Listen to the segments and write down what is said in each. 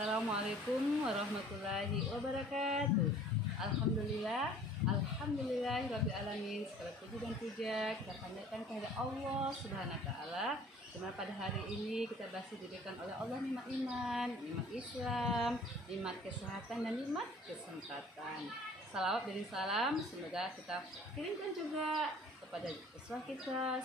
Assalamualaikum warahmatullahi wabarakatuh. Alhamdulillah alamin. Segala puji dan puja kita panjatkan kepada Allah Subhanahu wa taala. Dimana pada hari ini kita masih diberikan oleh Allah nikmat iman, nikmat Islam, nikmat kesehatan dan nikmat kesempatan. Salawat dan salam semoga kita kirimkan juga kepada Rasul kita,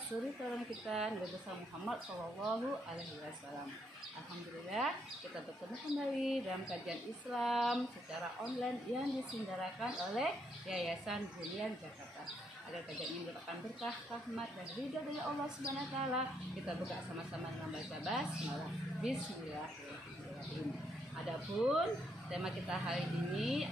suri teladan kita, Nabi besar Muhammad Shallallahu Alaihi Wasallam. Alhamdulillah kita bertemu kembali dalam kajian Islam secara online yang diselenggarakan oleh Yayasan Brilian Jakarta. Agar kajian ini merupakan berkah, rahmat dan ridha dari Allah Subhanahu wa taala. Kita buka sama-sama dengan baca basmalah. Bismillahirrahmanirrahim. Adapun tema kita hari ini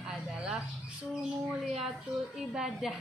adalah sumuliyatul ibadah,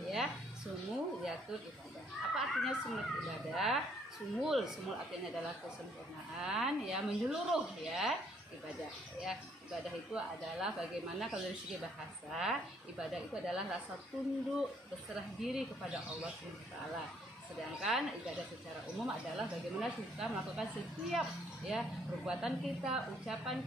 ya. Sumuliyatul ibadah. Apa artinya sumuliyatul ibadah? Sumul artinya adalah kesempurnaan, ya, menyeluruh, ya, ibadah, ya. Ibadah itu adalah bagaimana kalau dari segi bahasa, ibadah itu adalah rasa tunduk, berserah diri kepada Allah Subhanahu wa taala. Sedangkan ibadah secara umum adalah bagaimana kita melakukan setiap, ya, perbuatan kita, ucapan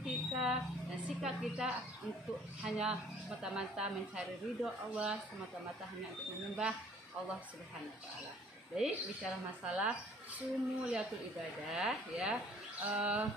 kita, dan sikap kita untuk hanya semata-mata mencari ridho Allah, semata-mata hanya untuk menyembah Allah Subhanahu wa taala. Baik, bicara masalah sumuliyatul ibadah, ya,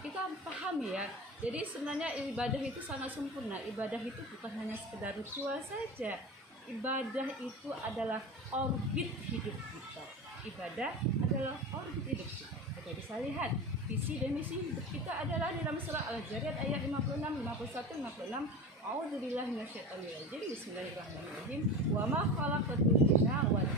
kita pahami, ya. Jadi sebenarnya ibadah itu sangat sempurna. Ibadah itu bukan hanya sekedar ritual saja. Ibadah itu adalah orbit hidup kita. Ibadah adalah orbit hidup kita. Kita bisa lihat visi dan misi hidup kita adalah di dalam surah Al-Zariyat ayat 56, 51, 56. A'udzubillahi minasyaitonirrajim. Bismillahirrahmanirrahim. Wa ma khalaqatul jinna wal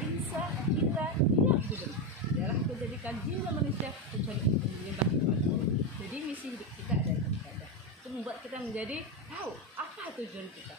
insa illa liya'budun. Adalah aku jadikan jin dan manusia kecuali untuk menyembah kepada Allah. Jadi misi hidup kita adalah ibadah. Itu membuat kita menjadi tahu apa tujuan kita.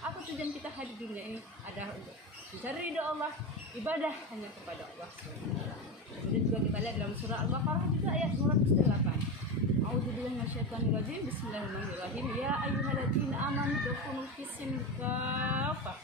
Apa tujuan kita hadir di dunia ini adalah untuk mencari ridha Allah, ibadah hanya kepada Allah SWT. Kemudian juga kita lihat dalam surah Al-Baqarah juga ayat 208. A'udzubillahi minasyaitonirrajim. Bismillahirrahmanirrahim. Ya ayyuhalladzina amanu dukhulu fis-silmi kaffah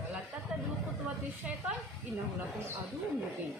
wa la tattabi'u khutuwatis syaitan innahu lakum aduwwun mubin.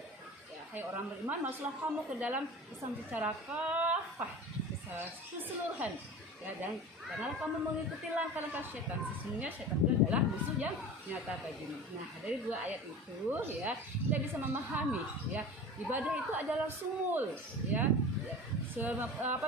Ya, hai orang beriman, masuklah kamu ke dalam Islam secara kafah, secara keseluruhan. Ya, dan janganlah kamu mengikuti langkah-langkah syaitan. Sesungguhnya syaitan itu adalah musuh yang nyata bagimu. Nah, dari dua ayat itu, ya, kita bisa memahami, ya, ibadah itu adalah sumul, ya,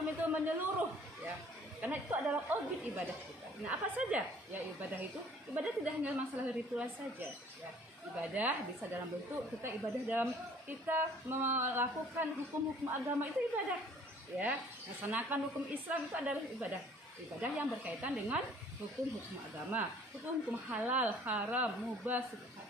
itu menyeluruh, ya, karena itu adalah orbit ibadah kita. Nah, apa saja, ya, ibadah itu? Ibadah tidak hanya masalah ritual saja, ya. Ibadah bisa dalam bentuk kita ibadah dalam kita melakukan hukum-hukum agama, itu ibadah, ya. Melaksanakan hukum Islam itu adalah ibadah. Ibadah yang berkaitan dengan hukum-hukum agama, hukum-hukum halal, haram, mubah,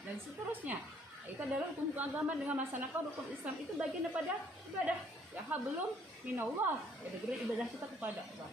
dan seterusnya. Itu adalah hukum-hukum agama. Dengan melaksanakan hukum Islam itu bagian daripada ibadah. Ya, belum minallah, ya, ibadah kita kepada Allah.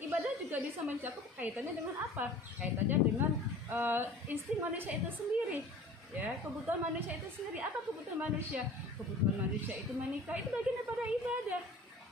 Ibadah juga bisa mencakup kaitannya dengan apa? Kaitannya dengan insting manusia itu sendiri. Ya, kebutuhan manusia itu sendiri. Apa kebutuhan manusia? Kebutuhan manusia itu menikah, itu bagian daripada ibadah.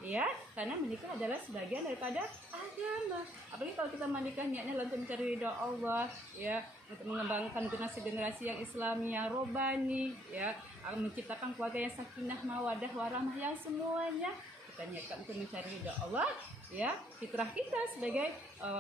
Ya, karena menikah adalah sebagian daripada agama. Apalagi kalau kita menikah niatnya untuk mencari ridha Allah, ya, untuk mengembangkan generasi-generasi yang Islami, yang robani, ya, menciptakan keluarga yang sakinah, mawadah, warahmah, yang semuanya kita niatkan untuk mencari ridha Allah, ya. Fitrah kita sebagai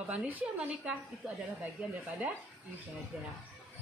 manusia menikah itu adalah bagian daripada ibadah.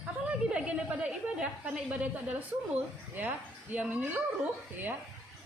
Apalagi bagian daripada ibadah, karena ibadah itu adalah sumul, ya, dia menyeluruh, ya.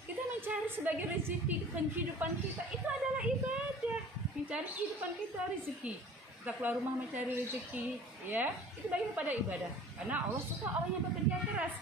Kita mencari sebagai rezeki kehidupan kita, itu adalah ibadah. Mencari kehidupan kita rezeki. Kita keluar rumah mencari rezeki, ya, itu bagian daripada ibadah. Karena Allah suka orang yang bekerja keras,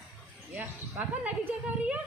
ya. Bahkan Nabi Zakaria,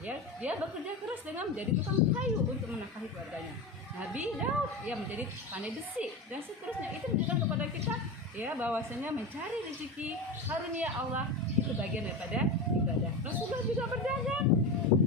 ya, dia bekerja keras dengan menjadi tukang kayu untuk menafkahi keluarganya. Nabi Daud, ya, menjadi pandai besi dan seterusnya. Itu menunjukkan kepada kita, ya, bahwasanya mencari rezeki karunia Allah itu bagian daripada ibadah. Rasulullah juga berdagang,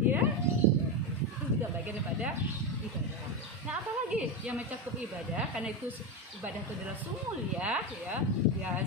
ya, itu juga bagian daripada ibadah. Nah, apalagi yang mencakup ibadah? Karena itu ibadah itu adalah sumul, ya, ya,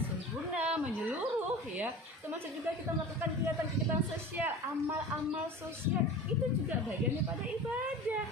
sempurna, menyeluruh, ya. Termasuk juga kita melakukan kegiatan-kegiatan sosial, amal-amal sosial, itu juga bagian daripada ibadah.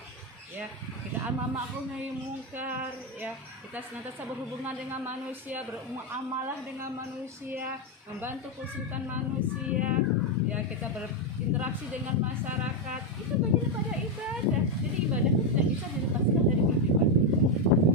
Ya, kita amar ma'ruf nahi mungkar, ya, kita senantiasa berhubungan dengan manusia, bermuamalah dengan manusia, membantu kesulitan manusia, ya, kita berinteraksi dengan masyarakat, itu bagian daripada ibadah. Jadi ibadah itu tidak bisa dilepaskan dari kehidupan kita,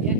ya.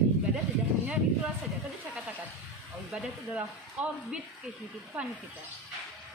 Ibadah itu adalah orbit kehidupan kita.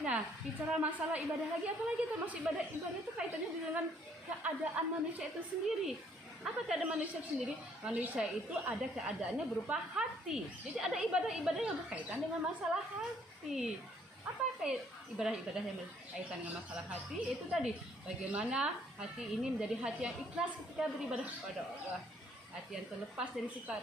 Nah, bicara masalah ibadah lagi, apalagi termasuk ibadah itu kaitannya dengan keadaan manusia itu sendiri. Apa keadaan manusia sendiri? Manusia itu ada keadaannya berupa hati. Jadi ada ibadah-ibadah yang berkaitan dengan masalah hati. Apa kayak ibadah-ibadah yang berkaitan dengan masalah hati? Itu tadi, bagaimana hati ini menjadi hati yang ikhlas ketika beribadah kepada Allah. Hati yang terlepas dari sifat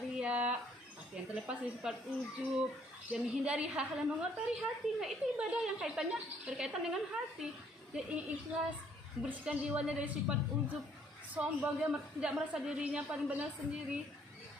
riya, hati yang terlepas dari sifat ujub, dan menghindari hal-hal yang mengotori hati. Nah, itu ibadah yang kaitannya berkaitan dengan hati. Dia ikhlas, membersihkan jiwanya dari sifat ujub, sombong, dia tidak merasa dirinya paling benar sendiri,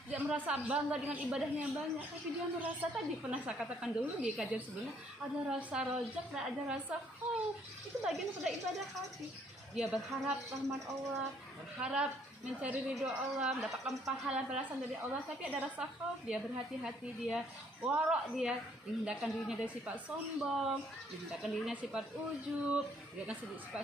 tidak merasa bangga dengan ibadahnya yang banyak, tapi dia merasa, tadi pernah saya katakan dulu di kajian sebelumnya, ada rasa rojak dan ada rasa khauf. Itu bagian daripada ibadah hati. Dia berharap rahmat Allah, berharap mencari ridho Allah, mendapatkan pahala balasan dari Allah, tapi ada rasa khauf, dia berhati-hati, dia warok, dia menghindarkan dirinya dari sifat sombong, menghindarkan dirinya sifat ujub, menghindarkan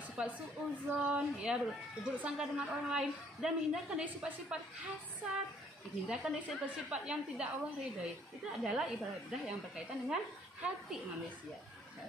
sifat suuzon, ya, berburuk sangka dengan orang lain, dan menghindarkan dari sifat-sifat hasad, menghindarkan dari sifat-sifat yang tidak Allah ridhoi. Itu adalah ibadah yang berkaitan dengan hati manusia.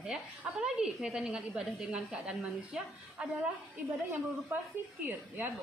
Ya, apalagi kaitan dengan ibadah dengan keadaan manusia adalah ibadah yang berupa fikir, ya,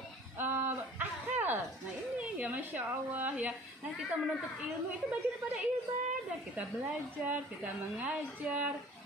akal. Nah, ini ya, masya Allah, ya. Nah, kita menuntut ilmu itu bagian daripada ibadah. Kita belajar, kita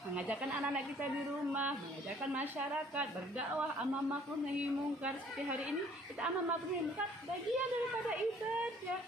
mengajarkan anak-anak kita di rumah, mengajarkan masyarakat, berdakwah, amar ma'ruf nahi mungkar. Seperti hari ini kita amar ma'ruf nahi mungkar, bagian daripada ibadah.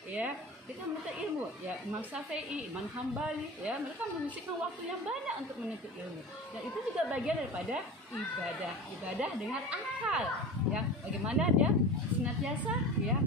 Ya, kita menuntut ilmu, ya, Imam Syafi'i, Imam Hambali, ya, mereka menyisihkan waktu yang banyak untuk menuntut ilmu, dan itu juga bagian daripada ibadah dengan akal, ya, bagaimana dia senantiasa, ya,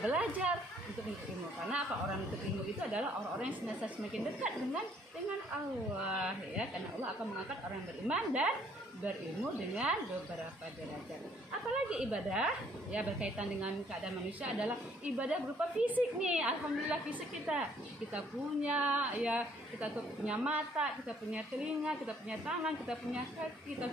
belajar untuk menuntut ilmu. Karena apa? Orang menuntut ilmu itu adalah orang-orang yang senantiasa semakin dekat dengan Allah, ya, karena Allah akan mengangkat orang yang beriman dan berilmu dengan beberapa derajat. Apalagi ibadah, ya, berkaitan dengan keadaan manusia adalah ibadah berupa fisik nih. Alhamdulillah fisik kita punya, ya, kita tuh punya mata, kita punya telinga, kita punya tangan, kita punya kaki, kita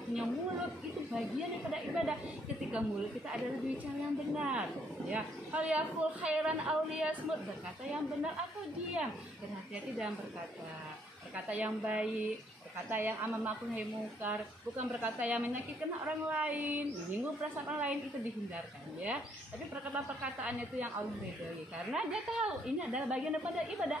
punya mulut. Itu bagian daripada ibadah. Ketika mulut kita adalah bicara yang benar, ya, hal yakul khairan aw liyasmut, berkata yang benar atau diam, berhati-hati dalam berkata yang baik, berkata yang amar ma'ruf nahi mungkar, bukan berkata yang menyakitkan orang lain, menyinggung perasaan orang lain, itu dihindarkan, ya. Tapi perkataan itu yang Allah ridhoi, karena dia tahu ini adalah bagian daripada ibadah.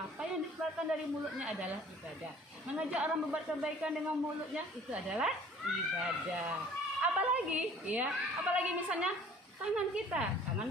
Apa yang dikeluarkan dari mulutnya adalah ibadah. Mengajak orang membuat kebaikan dengan mulutnya itu adalah ibadah. Apalagi misalnya tangan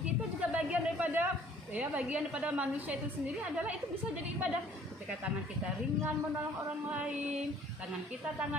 kita juga bagian daripada manusia itu sendiri, adalah itu bisa jadi ibadah. Ketika tangan kita ringan menolong orang lain, tangan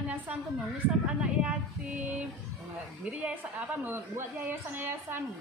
yang santun mengusap anak yatim, membuat yayasan-yayasan,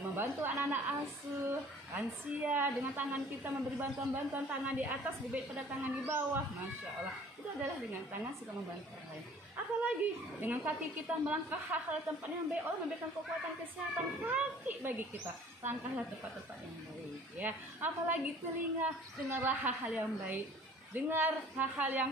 membantu anak-anak asuh, lansia, dengan tangan kita memberi bantuan-bantuan, tangan di atas lebih pada tangan di bawah, masya Allah, itu adalah dengan tangan suka membantu orang lain. Apalagi dengan kaki kita melangkah hal-hal tempat yang baik, Allah memberikan kekuatan kesehatan kaki bagi kita, langkahlah tempat-tempat yang baik, ya. Apalagi telinga, dengarlah hal-hal yang baik, dengar hal-hal yang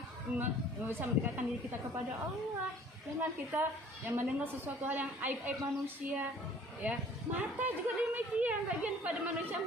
bisa mendekatkan diri kita kepada Allah. Jangan kita yang mendengar sesuatu hal yang aib-aib manusia, ya. Mata juga demikian, bagian pada manusia.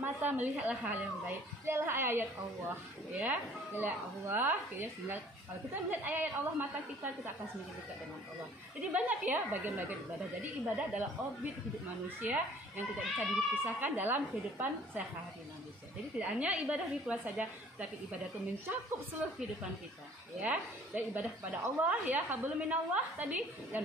Mata melihatlah hal yang baik, lihatlah ayat Allah, ya, lihat Allah, ya. Sehingga kalau kita melihat ayat Allah, mata kita akan semakin dekat dengan Allah. Jadi banyak, ya, bagian-bagian ibadah. Jadi ibadah adalah orbit hidup manusia yang tidak bisa dipisahkan dalam kehidupan sehari-hari manusia. Jadi tidak hanya ibadah ritual saja, tapi ibadah itu mencakup seluruh kehidupan kita, ya. Dan ibadah kepada Allah, ya, hablum minallah tadi, dan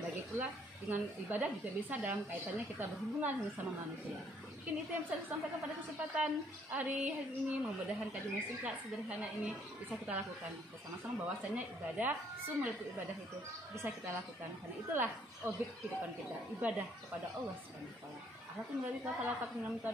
bagi pula dengan ibadah juga bisa dalam kaitannya kita berhubungan sama manusia. Mungkin itu yang bisa disampaikan pada kesempatan hari ini. Mudah-mudahan kajian singkat sederhana ini bisa kita lakukan bersama-sama, bahwasanya ibadah, sumber ibadah itu bisa kita lakukan, karena itulah objek kehidupan kita, ibadah kepada Allah Subhanahu wa taala.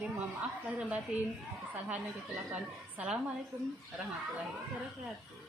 Mohon maaf lahir dan batin, kesalahan yang kita lakukan. Assalamualaikum warahmatullahi wabarakatuh.